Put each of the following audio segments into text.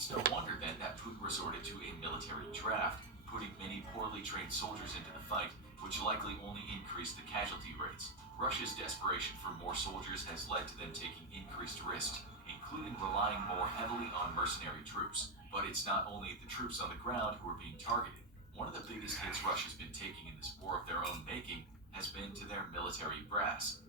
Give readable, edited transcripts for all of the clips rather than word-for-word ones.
It's no wonder then that Putin resorted to a military draft, putting many poorly trained soldiers into the fight, which likely only increased the casualty rates. Russia's desperation for more soldiers has led to them taking increased risks, including relying more heavily on mercenary troops. But it's not only the troops on the ground who are being targeted. One of the biggest hits Russia's been taking in this war of their own making has been to their military brass.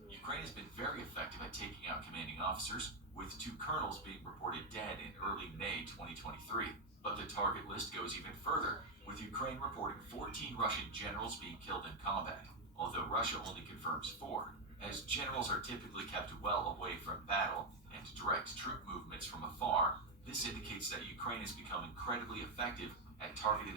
Ukraine has been very effective at taking out commanding officers, with two colonels being reported dead in early May 2023. But the target list goes even further, with Ukraine reporting 14 Russian generals being killed in combat, although Russia only confirms 4, as generals are typically kept well away from battle and direct troop movements from afar. This indicates that Ukraine has become incredibly effective at targeted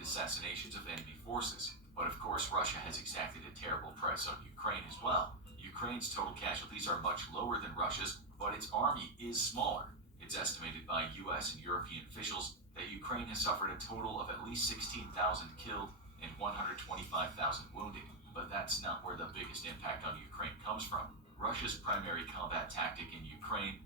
assassinations of enemy forces. But of course, Russia has exacted a terrible price on Ukraine as well. Ukraine's total casualties are much lower than Russia's, but its army is smaller. It's estimated by US and European officials that Ukraine has suffered a total of at least 16,000 killed and 125,000 wounded. But that's not where the biggest impact on Ukraine comes from. Russia's primary combat tactic in Ukraine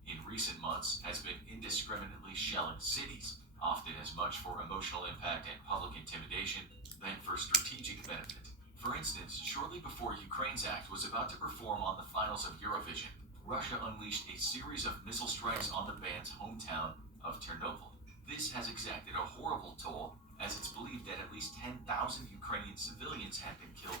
in recent months has been indiscriminately shelling cities, often as much for emotional impact and public intimidation than for strategic benefit. For instance, shortly before Ukraine's act was about to perform on the finals of Eurovision, Russia unleashed a series of missile strikes on the band's hometown of Ternopil. This has exacted a horrible toll, as it's believed that at least 10,000 Ukrainian civilians have been killed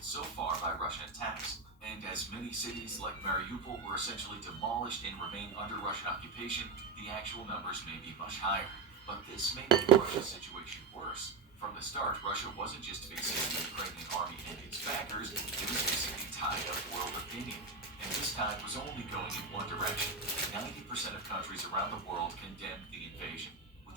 so far by Russian attacks. And as many cities like Mariupol were essentially demolished and remain under Russian occupation, the actual numbers may be much higher. But this may make Russia's situation worse. From the start, Russia wasn't just facing the Ukrainian army and its backers, it was facing the tide of world opinion. And this tide was only going in one direction. 90% of countries around the world condemned the invasion, with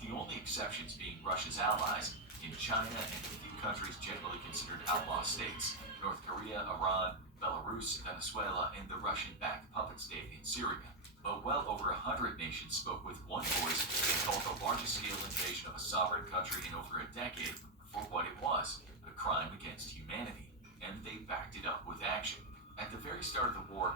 the only exceptions being Russia's allies in China and a few countries generally considered outlaw states: North Korea, Iran, Belarus, Venezuela, and the Russian-backed puppet state in Syria. But well over 100 nations spoke with one voice and called the largest-scale invasion of a sovereign country in over a decade for what it was: a crime against humanity. And they backed it up with action. At the very start of the war,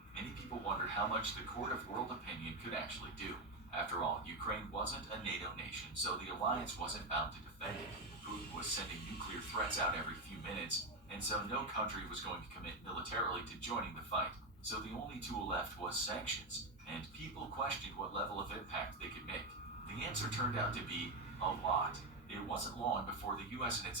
many people wondered how much the court of world opinion could actually do. After all, Ukraine wasn't a NATO nation, so the alliance wasn't bound to defend it. Putin was sending nuclear threats out every few minutes, and so no country was going to commit militarily to joining the fight. So the only tool left was sanctions, and people questioned what level of impact they could make. The answer turned out to be a lot. It wasn't long before the US and its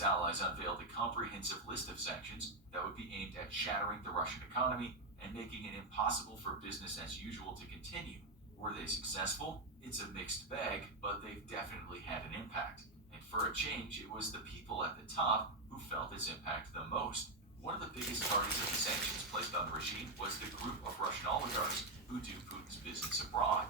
allies unveiled a comprehensive list of sanctions that would be aimed at shattering the Russian economy and making it impossible for business as usual to continue. Were they successful? It's a mixed bag, but they've definitely had an impact. And for a change, it was the people at the top who felt its impact the most. One of the biggest targets of the sanctions placed on the regime was the group of Russian oligarchs who do Putin's business abroad.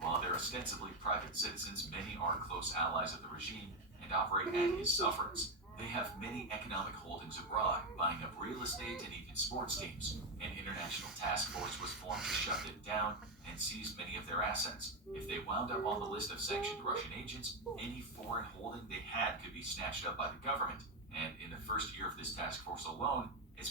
While they're ostensibly private citizens, many are close allies of the regime and operate at his sufferance. They have many economic holdings abroad, buying up real estate and even sports teams. An international task force was formed to shut them down and seized many of their assets. If they wound up on the list of sanctioned Russian agents, any foreign holding they had could be snatched up by the government. And in the first year of this task force alone, it's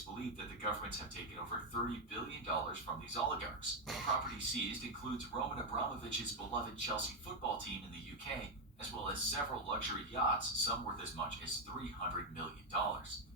believed that the governments have taken over $30 billion from these oligarchs. The property seized includes Roman Abramovich's beloved Chelsea football team in the UK, as well as several luxury yachts, some worth as much as $300 million.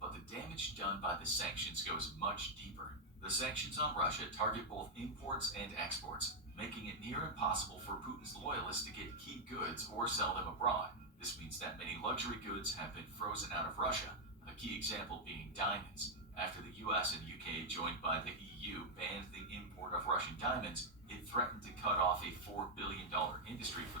But the damage done by the sanctions goes much deeper. The sanctions on Russia target both imports and exports, making it near impossible for Putin's loyalists to get key goods or sell them abroad. This means that many luxury goods have been frozen out of Russia, a key example being diamonds. After the US and UK, joined by the EU, banned the import of Russian diamonds, it threatened to cut off a $4 billion industry for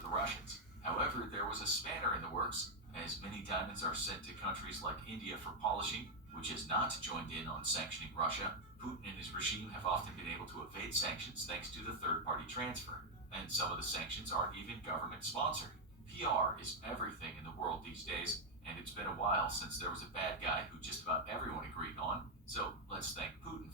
the Russians. However, there was a spanner in the works, as many diamonds are sent to countries like India for polishing, which has not joined in on sanctioning Russia. Putin and his regime have often been able to evade sanctions thanks to the third-party transfer, and some of the sanctions aren't even government-sponsored. PR is everything in the world these days, and it's been a while since there was a bad guy who just about everyone agreed on, so let's thank Putin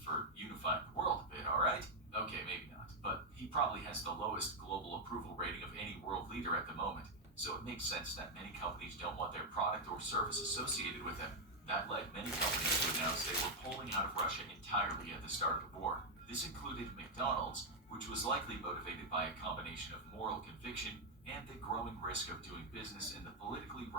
for unifying the world a bit, alright? Okay, maybe not, but he probably has the lowest global approval rating of any world leader at the moment, so it makes sense that many companies don't want their product or service associated with him. That led many companies to announce they were pulling out of Russia entirely at the start of the war. This included McDonald's, which was likely motivated by a combination of moral conviction and the growing risk of doing business in the politically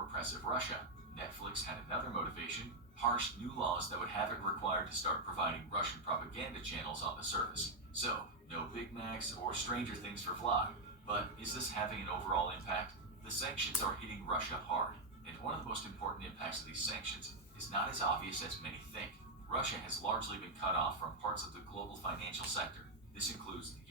repressive Russia. Netflix had another motivation: harsh new laws that would have it required to start providing Russian propaganda channels on the service. So, no Big Macs or Stranger Things for Vlog. But is this having an overall impact? The sanctions are hitting Russia hard, and one of the most important impacts of these sanctions is not as obvious as many think. Russia has largely been cut off from parts of the global financial sector. This includes the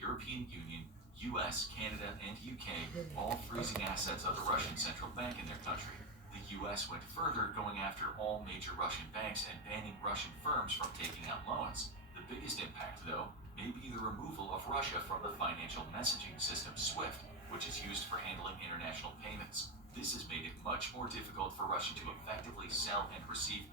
European Union, US, Canada, and UK, all freezing assets of the Russian central bank in their country. The US went further, going after all major Russian banks and banning Russian firms from taking out loans. The biggest impact, though, may be the removal of Russia from the financial messaging system SWIFT, which is used for handling international payments. This has made it much more difficult for Russia to effectively sell and receive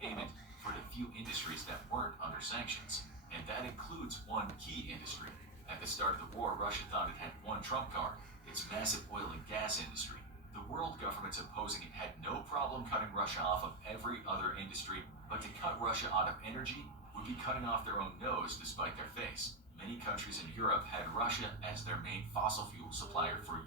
payment for the few industries that weren't under sanctions. And that includes one key industry. At the start of the war, Russia thought it had one trump card: its massive oil and gas industry. The world governments opposing it had no problem cutting Russia off of every other industry, but to cut Russia out of energy would be cutting off their own nose to spite their face. Many countries in Europe had Russia as their main fossil fuel supplier for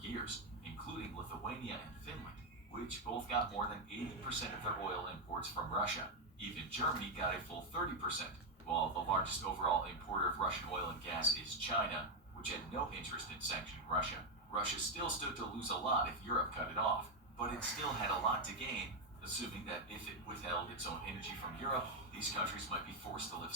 years, including Lithuania and Finland, which both got more than 80% of their oil imports from Russia. Even Germany got a full 30%, while the largest overall importer of Russian oil and gas is China, which had no interest in sanctioning Russia. Russia still stood to lose a lot if Europe cut it off, but it still had a lot to gain, assuming that if it withheld its own energy from Europe, these countries might be forced to lift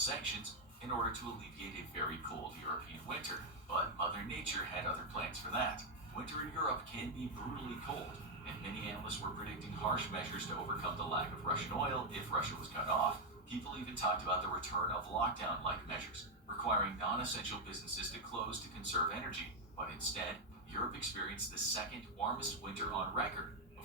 sanctions in order to alleviate a very cold European winter. But Mother Nature had other plans for that. Winter in Europe can be brutally cold, and many analysts were predicting harsh measures to overcome the lack of Russian oil if Russia was cut off. People even talked about the return of lockdown-like measures, requiring non-essential businesses to close to conserve energy. But instead, Europe experienced the second warmest winter on record, a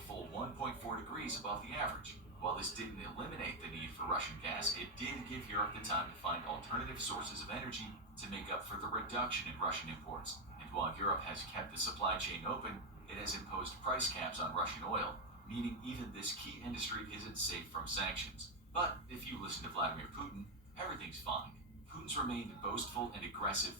full 1.4 degrees above the average. While this didn't eliminate the need for Russian gas, it did give Europe the time to find alternative sources of energy to make up for the reduction in Russian imports. And while Europe has kept the supply chain open, it has imposed price caps on Russian oil, meaning even this key industry isn't safe from sanctions. But if you listen to Vladimir Putin, everything's fine. Putin's remained boastful and aggressive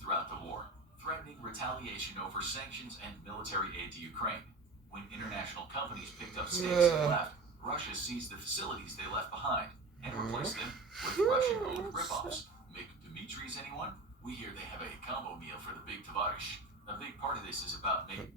throughout the war, threatening retaliation over sanctions and military aid to Ukraine. When international companies picked up stakes and left, Russia seized the facilities they left behind and replaced them with Russian-owned ripoffs. Make Dimitri's anyone? We hear they have a combo meal for the big Tavarish. A big part of this is about making...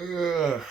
Ugh.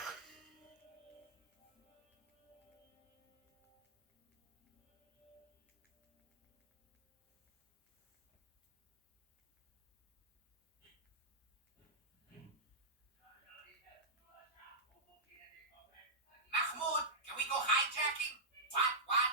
Mahmoud, can we go hijacking? What? What?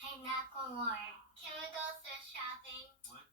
Hey, Macklemore, can we go thrift shopping? What?